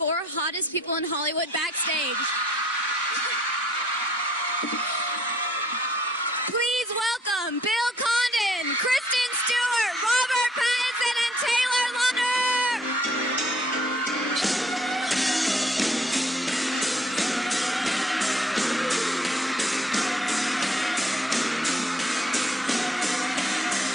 4 hottest people in Hollywood backstage. Please welcome Bill Condon, Kristen Stewart, Robert Pattinson, and Taylor Lautner.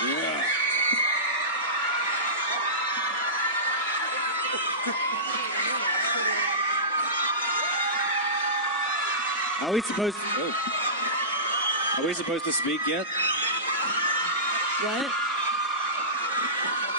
Yeah. Are we supposed to, Are we supposed to speak yet? What?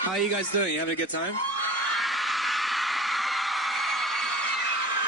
How are you guys doing? You having a good time?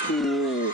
Cool.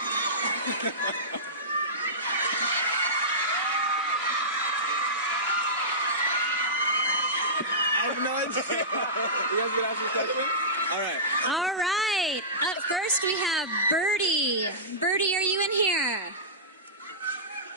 I have no idea. You guys gonna ask me a question? All right. All right. Up first, we have Birdie. Birdie, are you in here?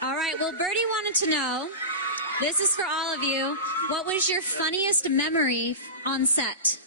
All right. Well, Birdie wanted to know, this is for all of you, what was your funniest memory on set?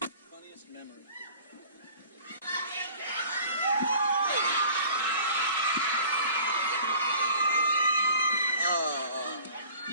Funniest memory.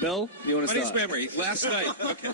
Bill, you want to Funniest start? memory, last night. Okay.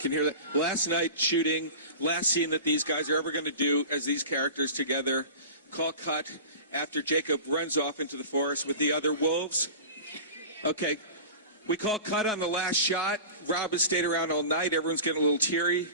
Can you hear that? Last night, shooting, last scene that these guys are ever going to do as these characters together. Call cut after Jacob runs off into the forest with the other wolves. Okay. We call cut on the last shot. Rob has stayed around all night. Everyone's getting a little teary.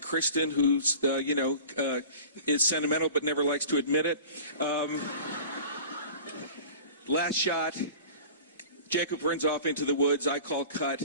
Kristen, who's, is sentimental but never likes to admit it. Last shot. Jacob runs off into the woods. I call cut.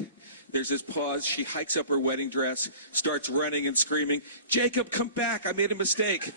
There's this pause. She hikes up her wedding dress, starts running and screaming, "Jacob, come back. I made a mistake."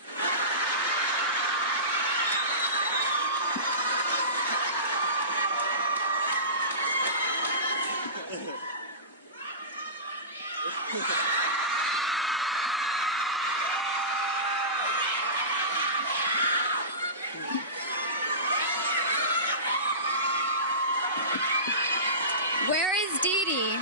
Where is Dee Dee?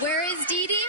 Where is Dee Dee?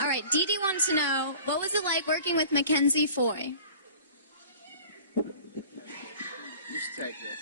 All right, Dee Dee wants to know, what was it like working with Mackenzie Foy? You should take this.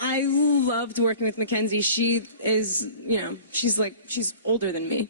I loved working with Mackenzie. She is, she's older than me.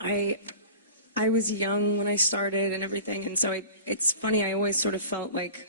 I was young when I started and everything, and so it's funny, I always sort of felt like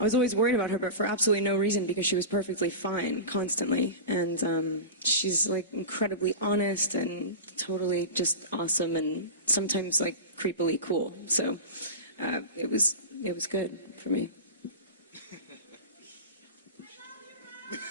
I was always worried about her, but for absolutely no reason, because she was perfectly fine constantly. And she's like incredibly honest and totally just awesome, and sometimes like creepily cool. So it was good for me.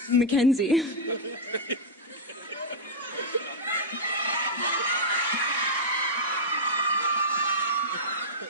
Mackenzie.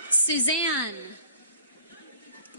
Suzanne.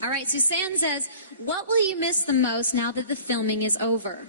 All right, Suzanne says, what will you miss the most now that the filming is over?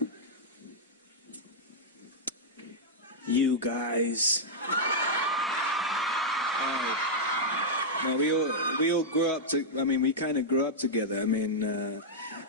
You guys. No, we all grew up we kind of grew up together.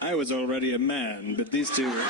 I was already a man, but these two are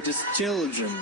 just children.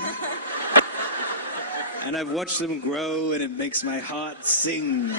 And I've watched them grow, and it makes my heart sing.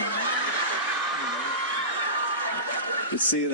You see,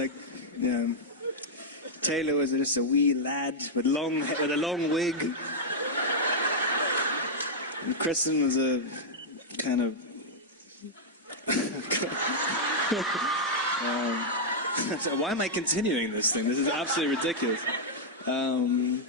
Taylor was just a wee lad with a long wig. And Kristen was a kind of... Why am I continuing this thing? This is absolutely ridiculous. No,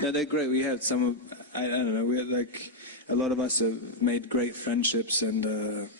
they're great. We had some of... I don't know. We had, like, a lot of us have made great friendships and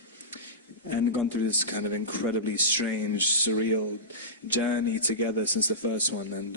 gone through this kind of incredibly strange, surreal journey together since the first one. And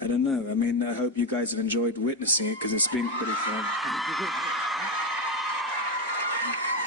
I don't know. I mean, I hope you guys have enjoyed witnessing it because it's been pretty fun.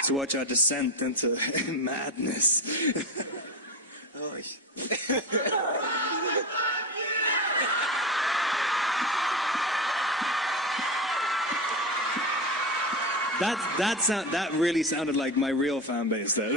To watch our descent into madness. Oh. That really sounded like my real fan base there.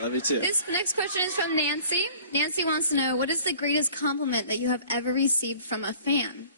Love you too. This next question is from Nancy. Nancy wants to know, what is the greatest compliment that you have ever received from a fan?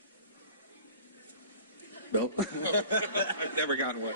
Nope. I've never gotten one.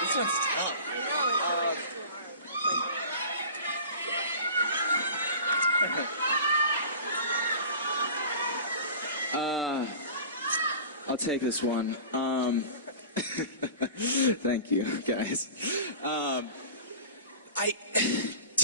This one's tough. I'll take this one. Thank you, guys. To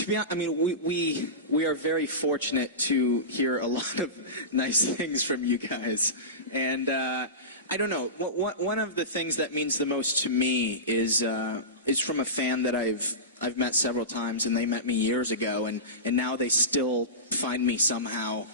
be honest, I mean, we are very fortunate to hear a lot of nice things from you guys, and I don't know. One of the things that means the most to me is from a fan that I've met several times, and they met me years ago, and now they still find me somehow,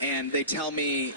and they tell me,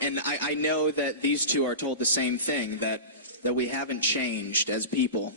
and I know that these two are told the same thing, that we haven't changed as people,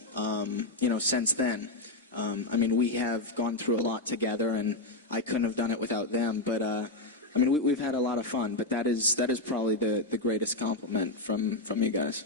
since then. I mean, we have gone through a lot together, and I couldn't have done it without them. But I mean, we've had a lot of fun. But that is probably the greatest compliment from you guys.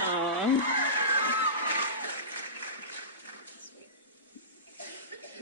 Aww.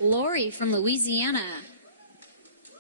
Lori from Louisiana.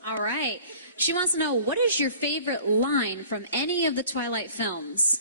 All right. She wants to know, what is your favorite line from any of the Twilight films?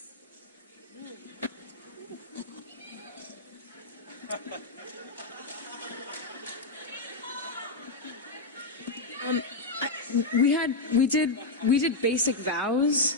We did basic vows,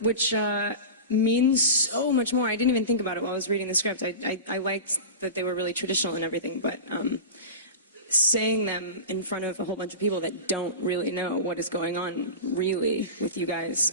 which means so much more. I didn't even think about it while I was reading the script. I liked that they were really traditional and everything, but saying them in front of a whole bunch of people that don't really know what is going on really with you guys,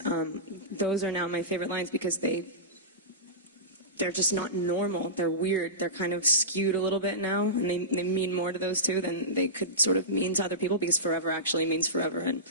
those are now my favorite lines because they're just not normal. They're weird. They're kind of skewed a little bit now, and they mean more to those two than they could sort of mean to other people, because forever actually means forever, and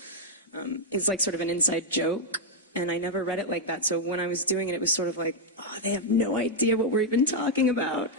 it's like sort of an inside joke, and I never read it like that. So when I was doing it, it was sort of like, oh, they have no idea what we're even talking about.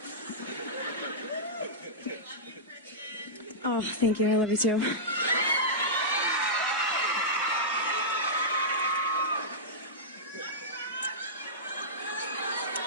Oh, thank you. I love you too.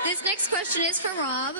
This next question is for Rob.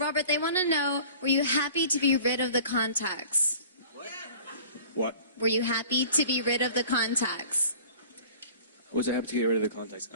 Robert, they want to know, were you happy to be rid of the contacts? What? Were you happy to be rid of the contacts? Was I happy to get rid of the contacts?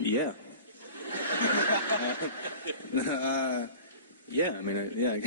Yeah. Yeah, I mean, yeah.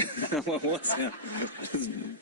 What was? Yeah.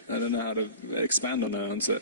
I don't know how to expand on that answer.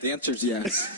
The answer is yes.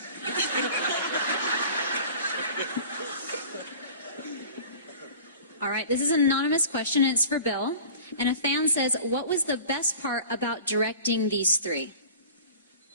All right, this is an anonymous question, and it's for Bill. And a fan says, what was the best part about directing these three?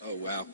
Oh, wow.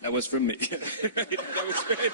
That was from me. That was great.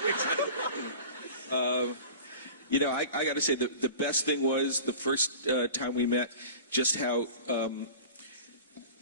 I got to say, the best thing was the first time we met, just how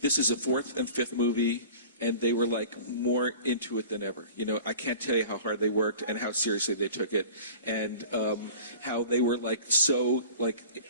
this is a fourth and fifth movie, and they were like more into it than ever. I can't tell you how hard they worked and how seriously they took it, and how they were like so like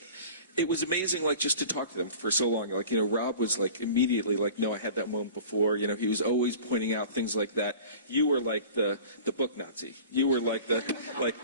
it was amazing, like, just to talk to them for so long. Like, you know, Rob was like immediately like, no, I had that moment before. You know, he was always pointing out things like that. You were like the book Nazi. You were like the like.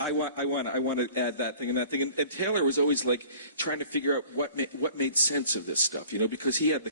I want to add that thing and that thing. And Taylor was always like trying to figure out what made sense of this stuff. You know, because he had the